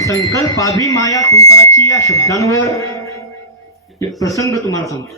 संकल्पाभिमाया संसाराची या शब्दांवर एक प्रसंग तुम्हाला सांगतो.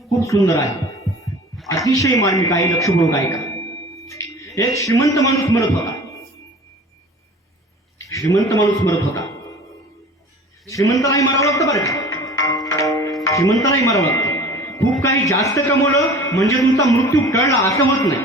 खूप सुंदर आहे, अतिशय मार्मिक आहे, लक्षपूर्वक आहे का. एक श्रीमंत माणूस मरत होता. श्रीमंत माणूस मरत होता. श्रीमंतालाही मारावं लागतं बरं का, श्रीमंतालाही मारावं लागतं. खूप काही जास्त कमवलं म्हणजे तुमचा मृत्यू टळला असं होत नाही.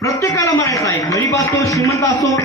प्रत्येकाला मारायचा आहे, गरीब असो श्रीमंत असो,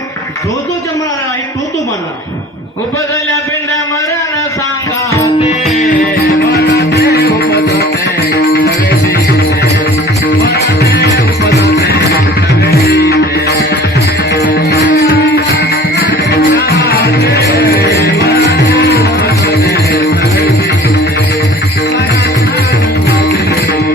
जो जो जन्मणार आहे तो मरणार आहे. उपजल्या पिंड्या मरण सांगा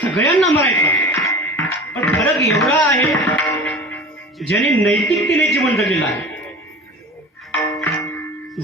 सगळ्यांना मरायचा. पण फरक एवढा आहे, ज्याने नैतिकतेने जीवन जगलेलं आहे,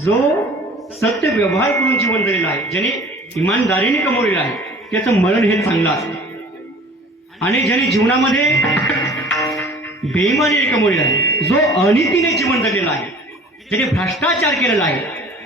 जो सत्य व्यवहार करून जीवन जगलेला आहे, ज्याने इमानदारीने कमवलेलं आहे, त्याचं मरण हे चांगलं असतं. आणि ज्याने जीवनामध्ये बेईमानीने कमवलेलं आहे, जो अनितीने जीवन जगलेलं आहे, ज्याने भ्रष्टाचार केलेला आहे,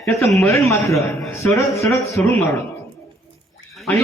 त्याचं मरण मात्र सडत सडत सडून मारलं. आणि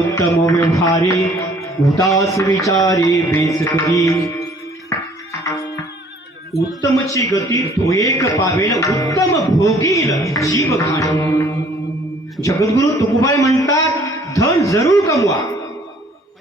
उत्तम उदास विचारे बेस करी. उत्तमची गती तो एक पावेल, उत्तम भोगील जीव खाणी. जगद्गुरु तुकोबाई म्हणतात, धन जरूर कमवा,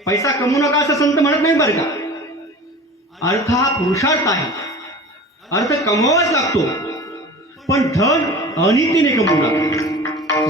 पैसा कमवू नका असं संत म्हणत नाही बरं का. अर्थ हा पुरुषार्थ आहे, अर्थ कमवावाच लागतो, पण धन अनितीने कमवू नका.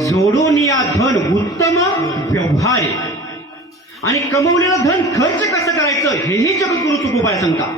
जोडून या धन उत्तम व्यवहार आहे. आणि कमवलेलं धन खर्च कसं करायचं हेही जगद्गुरु तुकोबाई सांगतात.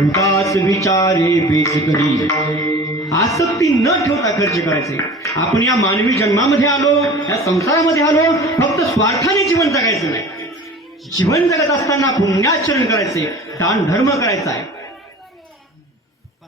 उदास विचारे बेस करी, आसक्ती न ठेवता खर्च करायचे. आपण या मानवी जन्मामध्ये आलो, या संसारामध्ये आलो, फक्त स्वार्थाने जीवन जगायचं नाही. जीवन जगत असताना पुण्याचरण करायचे, दान धर्म करायचा आहे,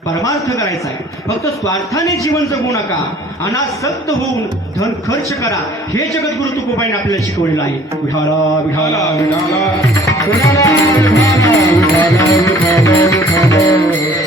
परमार्थ करायचा आहे. फक्त स्वार्थाने जीवन जगू नका, अनासक्त होऊन धन खर्च करा. हे जगद्गुरु तुकोबाईने आपल्याला शिकवलेलं आहे. विठाला विठाला विठाला.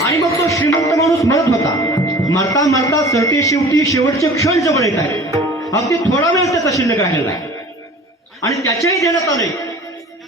आणि मग तो श्रीमंत माणूस मरत होता. मरता मरता सरते शेवटी शेवटचे क्षण जवळ येत आहे. अगदी थोडा वेळ त्याचा शिल्लक राहिलेला आहे. आणि त्याच्याही ध्यानात आलंय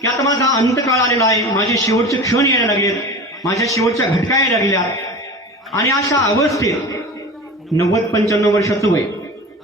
की आता माझा अंतकाळ आलेला आहे, माझे शेवटचे क्षण यायला लागलेत, माझ्या शेवटच्या घटका यायला लागल्या. आणि अशा अवस्थेत 90-95 वर्षाचं वय,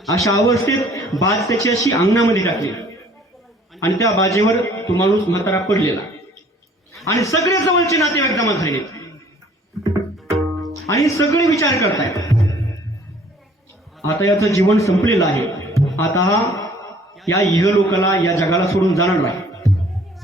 अशा अवस्थेत बाज त्याची अशी अंगणामध्ये टाकली आणि त्या बाजेवर तो माणूस म्हातारा पडलेला. आणि सगळे जवळचे नातेवाईक जमा झाले आणि सगळे विचार करतायत, आता याचं जीवन संपलेलं आहे, आता हा या इहलोकाला, या जगाला सोडून जाणार नाही.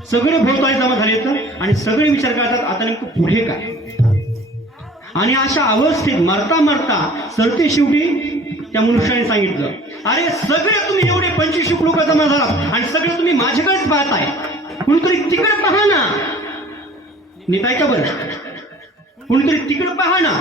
सगळे भोवताली जमा झालेत आणि सगळे विचार करतात आता नेमकं पुढे काय. आणि अशा अवस्थेत मरता मरता सरते शेवटी त्या मनुष्याने सांगितलं, अरे सगळे तुम्ही एवढे 25 लोक जमा झाला आणि सगळे तुम्ही माझ्याकडेच पाहताय, कुणीतरी तिकडे पहा ना. नीट ऐका बरं, कुणीतरी तिकडे पहा ना.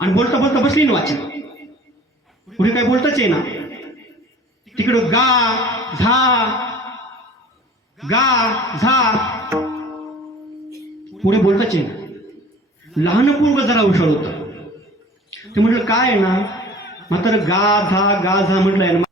आणि बोलता बोलता बसली ना वाचा, पुढे काय बोलताच आहे ना. तिकडं गा झा पुढे बोलताच आहे ना. लहान पूर्व जरा हुशार होत. ते म्हटलं काय आहे ना, मात्र गा झा म्हटलंय ना.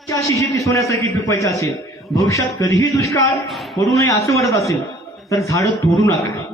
अशी शेती सोन्यासारखी पिकवायची असेल, भविष्यात कधीही दुष्काळ पडू नये असं वाटत असेल तर झाडं तोडू नका,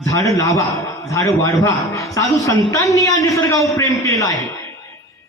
झाडं लावा, झाडं वाढवा. साधू संतांनी या निसर्गावर प्रेम केलेलं आहे.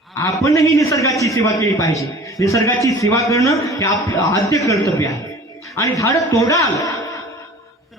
आपणही निसर्गाची सेवा केली पाहिजे. निसर्गाची सेवा करणं हे आपलं आद्य कर्तव्य आहे. आणि झाडं तोडाल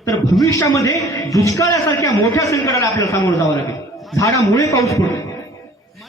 तर भविष्यामध्ये दुष्काळासारख्या मोठ्या संकटाला आपल्याला सामोरं जावं लागेल. झाडामुळे पाऊस पडतो.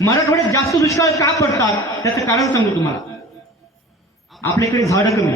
मराठवाड्यात जास्त दुष्काळ का पडतात त्याचं कारण सांगतो तुम्हाला. आपल्याकडे झाडं कमी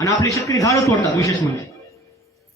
आणि आपले शेतकरी झाडं तोडतात विशेष म्हणजे.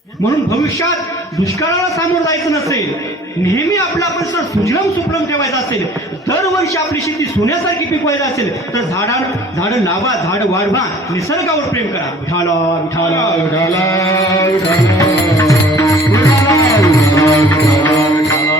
म्हणून भविष्यात दुष्काळाला सामोरं जायचं नसेल, नेहमी आपला परिसर सुजलम सुफलम ठेवायचा असेल, दरवर्षी आपली शेती सोन्यासारखी पिकवायला असेल तर झाडं लावा, झाडं वाढवा, निसर्गावर प्रेम करा. विठाला विठाला विठाला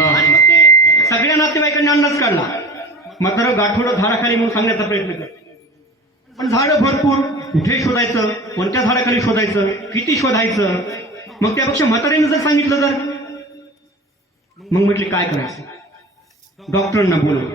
आणि मग ते सगळ्या नातेवाईकांनी अंदाज काढला. मात्र गाठोडं झाडाखाली म्हणून सांगण्याचा प्रयत्न कर. पण झाडं भरपूर, कुठे शोधायचं, कोणत्या झाडाखाली शोधायचं, किती शोधायचं. मग त्यापेक्षा म्हाताऱ्यानं जर सांगितलं तर मग म्हटले काय करायचं. डॉक्टरांना बोलवलं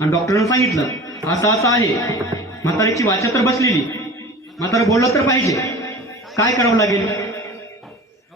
आणि डॉक्टरांना सांगितलं असं असं आहे. म्हाताऱ्याची वाचा तर बसलेली, म्हातारं बोललं तर पाहिजे, काय करावं लागेल.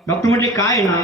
डॉक्टर म्हटले काय ना,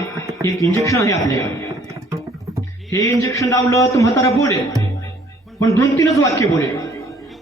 एक इंजेक्शन आहे आपल्याकडे, हे इंजेक्शन लावलं तर म्हातारा बोलेल, पण 2-3च वाक्य बोलेल.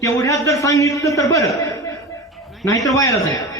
तेवढ्यात जर सांगितलं तर बरं, नाहीतर वायाला जाईल.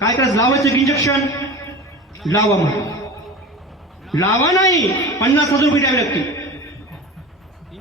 काय करायचं, लावायचं इंजेक्शन, लावा म्हणून. लावा नाही, 50,000 रुपये द्यावे लागतील.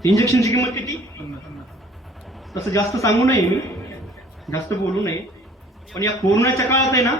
इंजेक्शनची किंमत किती, तसं जास्त सांगू नये मी, जास्त बोलू नये. पण या कोरोनाच्या काळात आहे ना,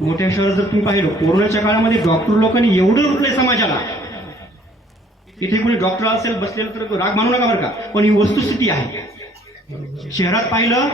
मोठ्या शहरात जर तुम्ही पाहिलं, कोरोनाच्या काळामध्ये डॉक्टर लोकांनी एवढं लुटलंय समाजाला. इथे कोणी डॉक्टर असेल बसलेलं तर राग मानू नका बरं का, पण ही वस्तुस्थिती आहे. शहरात पाहिलं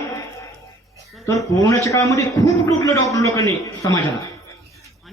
तर कोरोनाच्या काळामध्ये खूप लुटलं डॉक्टर लोकांनी समाजाला.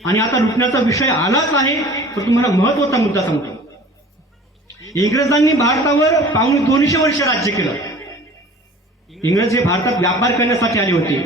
आणि आता लुटण्याचा विषय आलाच आहे तर तुम्हाला महत्वाचा मुद्दा सांगतो. इंग्रजांनी भारतावर 250 वर्ष राज्य केलं. इंग्रज हे भारतात व्यापार करण्यासाठी आले होते.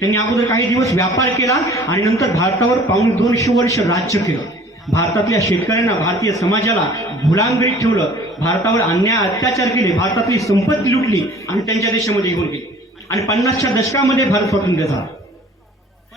त्यांनी अगोदर काही दिवस व्यापार केला आणि नंतर भारतावर 250 वर्ष राज्य केलं. भारतातल्या शेतकऱ्यांना, भारतीय समाजाला गुलामगिरीत ठेवलं, भारतावर अन्याय अत्याचार केले, भारतातली संपत्ती लुटली आणि त्यांच्या देशामध्ये घेऊन गेली. आणि 50च्या दशकामध्ये भारत स्वातंत्र्य झाला.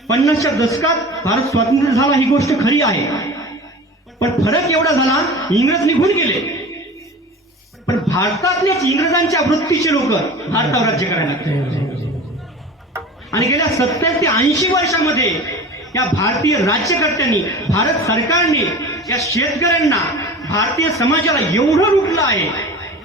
50च्या दशकात भारत स्वातंत्र्य झाला ही गोष्ट खरी आहे. पण फरक एवढा झाला, इंग्रज निघून गेले, पण भारतातलेच इंग्रजांच्या वृत्तीचे लोक भारतावर राज्य करायला लागले. आणि गेल्या 70 ते 80 वर्षामध्ये या भारतीय राज्यकर्त्यांनी, भारत सरकारने या शेतकऱ्यांना, भारतीय समाजाला एवढं लुटलं आहे,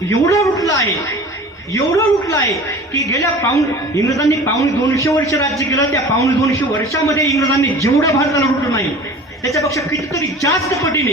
एवढं लुटलं आहे, एवढं लुटलं आहे की गेल्या इंग्रजांनी 250 वर्ष राज्य केलं. त्या 250 वर्षामध्ये इंग्रजांनी जेवढं भारताला लुटलं नाही त्याच्यापेक्षा कितीतरी जास्त पटीने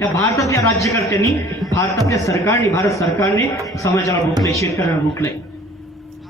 या भारतातल्या राज्यकर्त्यांनी, भारतातल्या सरकारने, भारत सरकारने समाजाला लुटलंय, शेतकऱ्यांना लुटलंय.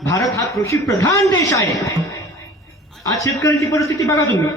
भारत हा कृषी प्रधान देश आहे. आज शेतकऱ्यांची परिस्थिती बघा तुम्ही.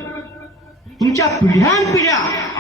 तुमच्या पिढ्यानपिढ्या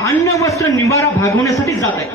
अन्न वस्त्र निवारा भागवण्यासाठी जात आहे.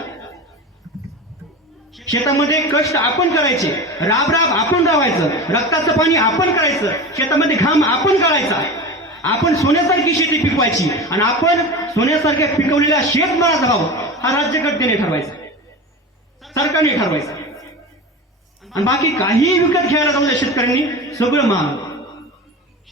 शेतामध्ये कष्ट आपण करायचे, राब आपण रावायचं, रक्ताचं पाणी आपण करायचं, शेतामध्ये घाम आपण काढायचा, आपण सोन्यासारखी शेती पिकवायची आणि आपण सोन्यासारख्या पिकवलेल्या शेतमालाचा भाव हा राज्यकर्त्याने ठरवायचा, सरकारने ठरवायचा. आणि बाकी काही विकत घ्यायला जाऊ द्या शेतकऱ्यांनी, सगळं माल,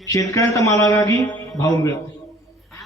शेतकऱ्यांचा मालालागी भाव मिळत.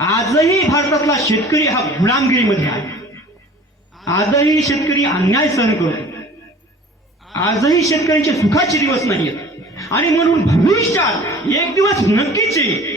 आजही भारतातला शेतकरी हा गुलामगिरीमध्ये आहे. आजही शेतकरी अन्याय सहन करतो. आजही शेतकऱ्यांचे सुखाचे दिवस नाहीत. आणि म्हणून भविष्यात एक दिवस नक्कीच येईल,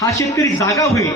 हा शेतकरी जागा होईल.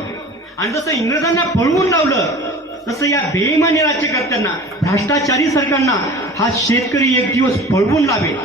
आणि जसं इंग्रजांना पळवून लावलं तसं या बेईमानी राज्यकर्त्यांना, भ्रष्टाचारी सरकारना हा शेतकरी एक दिवस पळवून लावेल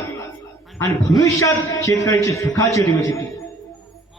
आणि भविष्यात शेतकऱ्यांचे सुखाचे दिवस येतील.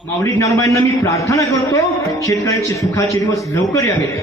माऊली ज्ञानोबांना मी प्रार्थना करतो, शेतकऱ्यांचे सुखाचे दिवस लवकर यावेत.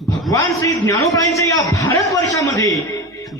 भगवान श्री ज्ञानोबांच्या या भारतवर्षामध्ये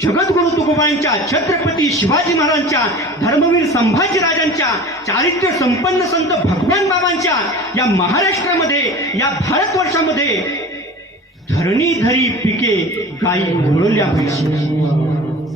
जगद्गुरु तुकोबांच्या, छत्रपती शिवाजी महाराजांच्या, धर्मवीर संभाजी राजांच्या, चारित्र्य संपन्न संत भगवान बाबांच्या या महाराष्ट्रामध्ये, या भारतवर्षामध्ये धरणी धरी पिके गायी ओळल्या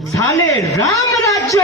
झाले राम राज्य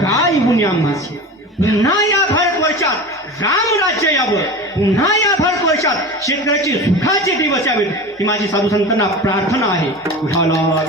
काय गुन्ह्या माझे. पुन्हा या भारतवर्षात राम राज्य यावं, पुन्हा या भारतवर्षात शेतकऱ्याचे सुखाचे दिवस यावेत, ही माझी साधू संतांना प्रार्थना आहे. विठाला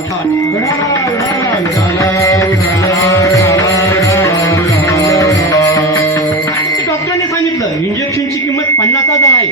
डॉक्टरांनी सांगितलं इंजेक्शनची किंमत 50,000 आहे.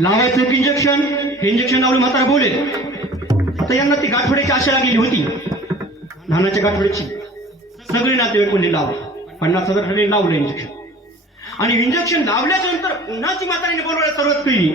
लावायचं एक इंजेक्शन, हे इंजेक्शन लावलं म्हातारा बोलेल. आता यांना ती गाठोड्याची आशा लागलेली होती, धानाच्या गाठोड्याची. सगळे नातेवाईक कोणी लावलं, 50,000 लावलं इंजेक्शन. आणि इंजेक्शन लावल्याच्या नंतर पुन्हाची म्हातारीने बोलवायला सुरुवात केली.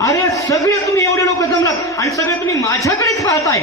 अरे सगळे तुम्ही एवढे लोक जमलात आणि सगळे तुम्ही माझ्याकडेच पाहताय.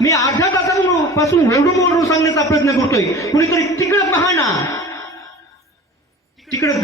मी अर्ध्या तासापासून ओरडून सांगण्याचा प्रयत्न करतोय, कुणीतरी तिकडं पहा ना, तिकडं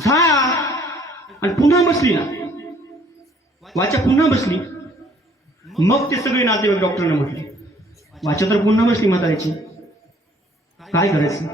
झा आणि पुन्हा बसली ना, वाचा पुन्हा बसली. मग ते सगळे नातेवाईक डॉक्टरने म्हटले, वाचा तर पुन्हा बसली म्हाताऱ्याची, काय करायचं.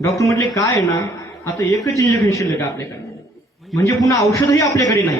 डॉक्टर म्हटले काय आहे ना, आता एकच इंजेक्शन शिल्लक आहे आपल्याकडे, म्हणजे पुन्हा औषधही आपल्याकडे नाही.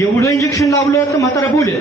एवढं इंजेक्शन लावलं तर म्हातारा बोलेल,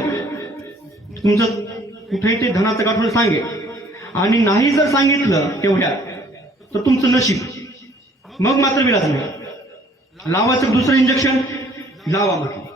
तुमचं कुठे ते धनाचं गाठोडं सांगेल, आणि नाही जर सांगितलं तेवढ्यात तर तुमचं नशीब. मग मात्र विलाज नाही, लावायचं दुसरं इंजेक्शन लावा. म्हटलं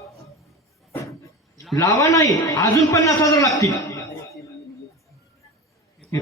लावा नाही, अजून 50,000 लागतील.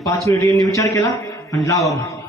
5 मिनिट यांनी विचार केला आणि लावा म्हटलं.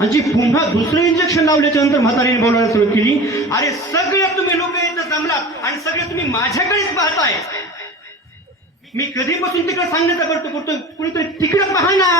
आणि जी पुन्हा दुसरं इंजेक्शन लावल्याच्या नंतर म्हातारीने बोलायला सुरुवात केली, अरे सगळे तुम्ही लोक इथं जमलात आणि सगळे तुम्ही माझ्याकडेच पाहताय. मी कधीपासून तिकडे सांगण्याचा करतो, कुणीतरी तिकडे पहा ना,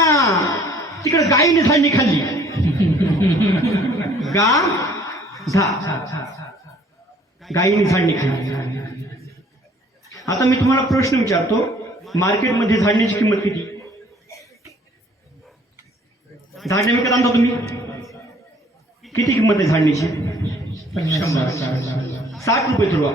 तिकडे गायीने झाडणी खाल्ली. गायीने झाडणी खाल्ली. आता मी तुम्हाला प्रश्न विचारतो, मार्केटमध्ये झाडण्याची किंमत किती? झाडणे विकत आणता तुम्ही, किती किंमत आहे झाडणीची? 60 रुपये धरू,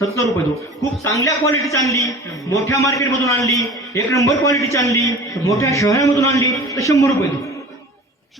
70 रुपये धरू. खूप चांगल्या क्वालिटीची आणली, मोठ्या मार्केटमधून आणली, 1 नंबर क्वालिटीची आणली, मोठ्या शहरामधून आणली तर 100 रुपये धरू.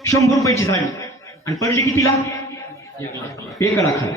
100 रुपयाची झाडणी आणि पडली कितीला? 1 लाखाला.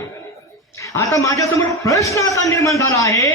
आता माझ्यासमोर प्रश्न असा निर्माण झाला आहे,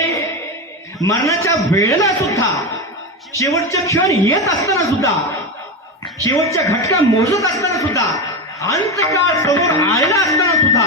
मरणाच्या वेळेला सुद्धा, शेवटचे क्षण येत असताना सुद्धा, शेवटच्या घटका मोजत असताना सुद्धा, अंतकाळ समोर आलेला असताना सुद्धा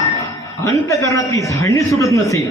अंतकरणातली झाडणी सुटत नसेल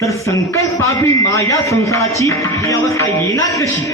तर संकल्पावी माया संसाराची ही अवस्था येणार कशी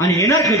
आणि येणार कशी?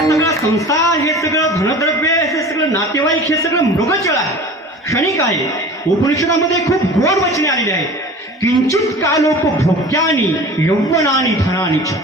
सगळा संसार, हे सगळं धनद्रव्य, हे सगळं नातेवाईक, हे सगळं मृगचळ आहे, क्षणिक आहे. उपनिषदामध्ये खूप गोड वचने आलेली आहेत. किंचित कालोपभोग्यानी यौवनानी धनानी च.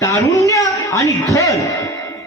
तारुण्य आणि धन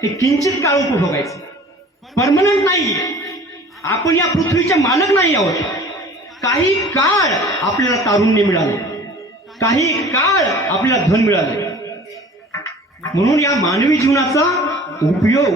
हे किंचित काळ उपभोगायचं, परमनंट नाही. आपण या पृथ्वीचे मालक नाही आहोत. काही काळ आपल्याला तारुण्य मिळालं, काही काळ आपल्याला धन मिळालं. म्हणून या मानवी जीवनाचा उपयोग,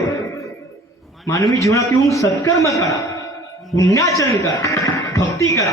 मानवी जीवनात येऊन सत्कर्म करा, पुण्याचरण करा, भक्ती करा.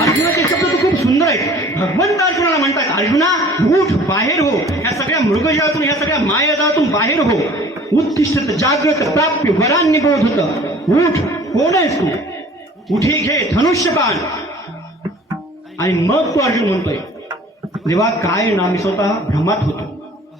अर्जुनाचे शब्द तर खूप सुंदर आहेत. भगवंत अर्जुनाला म्हणतात, अर्जुना उठ, बाहेर हो, या सगळ्या मृगजळातून, या सगळ्या मायाजाळातून बाहेर हो. उत्तिष्ठत जागृत प्राप्य वरांनी बोध होत. उठ, कोण आहेस तू? उठी घे धनुष्यबाण. आणि मग तो अर्जुन म्हणतोय, देवा काय ना, मी स्वतः भ्रमात होतो,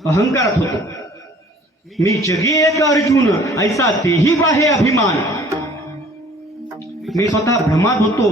अहंकारात होतो. मी जगी एक अर्जुन ऐसा तेही वाहे अभिमान. मी स्वतः भ्रमात होतो,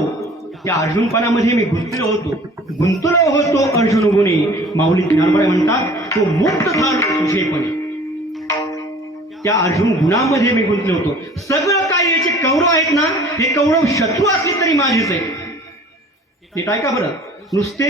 त्या अर्जुनपणामध्ये मी गुंतलो होतो अर्जुन गुणे. माऊली ज्ञानोबा म्हणतात, तो मुक्त झालो तुझेपणे. त्या अर्जुन गुणामध्ये मी गुंतलो होतो. सगळं काय याचे कौरव आहेत ना, हे कौरव शत्रू असले तरी माझेच आहे. ते काय का बरं, नुसते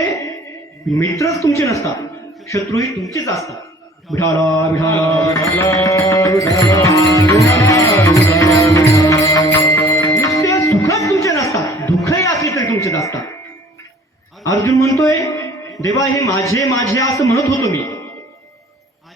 मित्रच तुमचे नसतात, शत्रूही तुमचेच असतात. विठाला विठाला नुसते सुखच तुमचे नसतात, दुःखही असले तरी तुमचेच असतात. अर्जुन म्हणतोय देवा हे माझे माझे असं म्हणत होतो मी.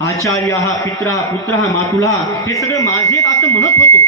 आचार्य हा पित्रा पुत्र हा मातुला हे सगळं माझे असं म्हणत होतो.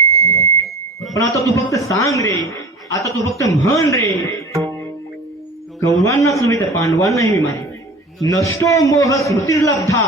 पण आता तू फक्त सांग रे, आता तू फक्त म्हण रे. कौरवांनाच नव्हे तर पांडवांनाही मी मारे. नष्टो मोह स्मृतिर्लब्धा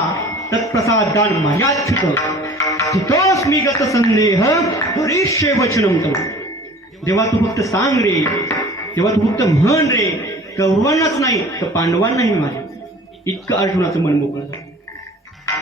तत्प्रसादान मयाच्युत स्थितोऽस्मी गत संदेह करिष्ये वचनं तव. देवा तू फक्त सांग रे, तेव्हा तू फक्त म्हण रे. कौरवांनाच नाही तर पांडवांनाही मारे. इतकं अर्जुनाचं मन मोकळं झालं.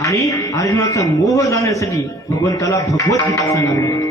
आणि अर्जुनाचा मोह जाण्यासाठी भगवंताला भगवद्गीता सांगावी.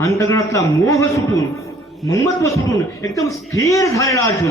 अंतःकरणातला मोह सुटून, ममत्व सुटून एकदम स्थिर झालेला अर्जुन,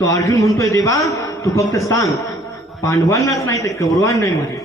तो अर्जुन म्हणतोय देवा तू फक्त सांग, पांडवांनाच नाही तर कौरवांनाही मारे.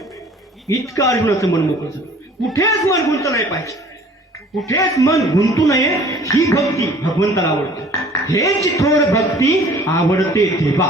इतकं अर्जुनाचं मन मोकळं झालं. कुठेच मन गुंतलं नाही पाहिजे, कुठेच मन गुंतू नये. ही भक्ती भगवंताला आवडते. हेच थोर भक्ती आवडते देवा.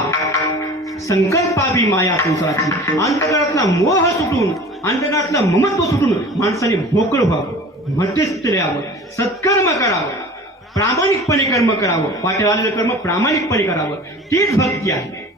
संकल्पावी माया संसाराची. अंतःकरणातला मोह सुटून, अंतःकरणातलं ममत्व सुटून माणसाने मोकळं व्हावं, मध्यस्थ यावं, सत्कर्म करावं, प्रामाणिकपणे कर्म करावं, वाटेला आलेलं कर्म प्रामाणिकपणे करावं. तीच भक्ती आहे.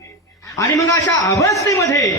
आणि मग अशा अवस्थेमध्ये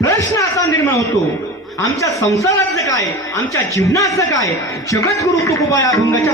प्रश्न असा निर्माण होतो, आमच्या संसाराचं काय, आमच्या जीवनाचं काय. जगद्गुरु तुकोबा या अभंगाच्या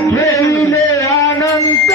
अनंत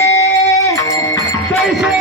कैसे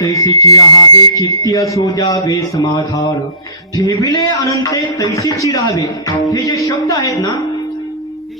तैसीची राहावे चित्ती असो द्यावे समाधान. ठेविले अनंते तैसीची राहावे. हे जे शब्द आहेत ना,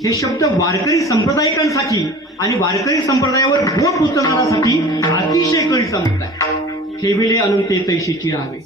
हे शब्द वारकरी संप्रदायिकांसाठी आणि वारकरी संप्रदायावर बोट उचलणाऱ्यासाठी अतिशय कळीचा मुद्दा आहे. ठेविले अनंते तैसीची राहावे.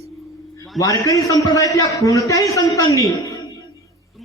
वारकरी संप्रदायातल्या कोणत्याही संतांनी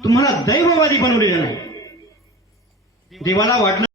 तुम्हाला दैववादी बनवलेलं नाही. देवाला वाटलं